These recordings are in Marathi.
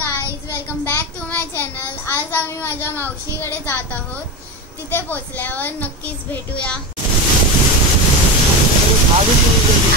Guys, welcome back to my channel. आज आम्ही माझ्या मावशीकडे जात आहोत। तिथे पोहोचल्यावर नक्कीच भेटूया।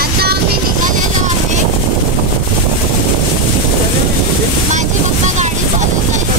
आता आम्ही निघालेलो आहे। माझे पप्पा गाडी चालवत आहेत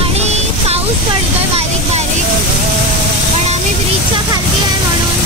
आणि पाऊस पडतोय बारीक बारीक, पण आम्ही ब्रिजच्या खाली आहे म्हणून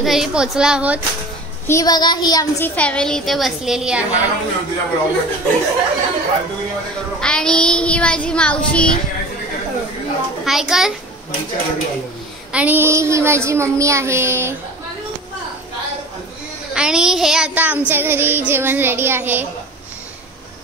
घरी पोहोचलो आहोत। ही बघा, ही आमची फॅमिली इथे बसलेली आहे आणि ही माझी मावशी हाय कर, आणि ही माझी मम्मी आहे। आणि हे आता आमच्या घरी जेवण रेडी आहे।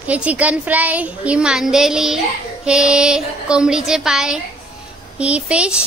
हे चिकन फ्राय, ही मांदेली, हे कोंबडीचे पाय, ही फिश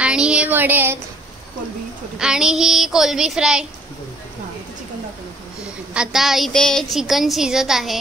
आणि हे वडे आहेत आणि ही कोलबी फ्राय। आता इथे चिकन शिजत आहे।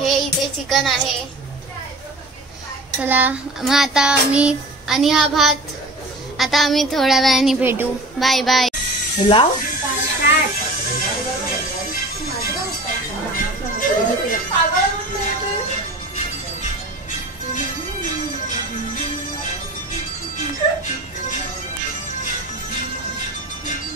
हे इथे चिकन आहे। चला मग आता आम्ही आणि हा भात, आता आम्ही थोड्या वेळाने भेटू। Bye bye.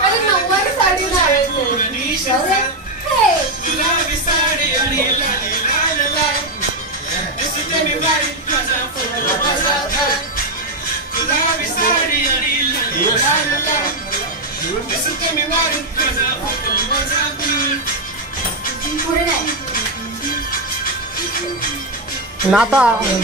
अरे नऊवारी साडी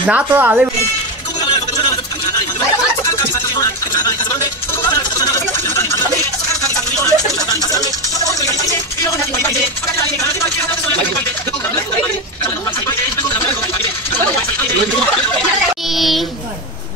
नाता आले।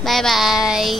Bye bye.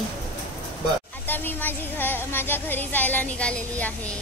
आता मी माझ्या घरी जायला निघालेली आहे।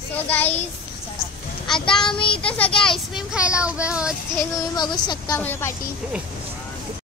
सो गाईज, आता आम्ही इथे सगळे आईस्क्रीम खायला उभे आहोत। हे तुम्ही बघू शकता माझ्या पाठी,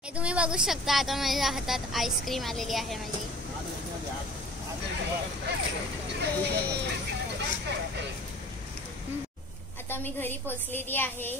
हे तुम्ही बघू शकता। आता माझ्या हातात आईस्क्रीम आलेली आहे माझी। आता मी घरी पोहोचलेली आहे।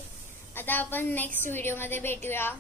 आता आपण नेक्स्ट व्हिडिओ मध्ये भेटूया।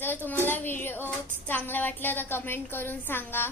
जर तुम्हाला व्हिडिओ चांगला वाटला तर कमेंट करून सांगा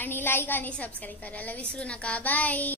आणि लाईक आणि सबस्क्राईब करायला विसरू नका। बाय।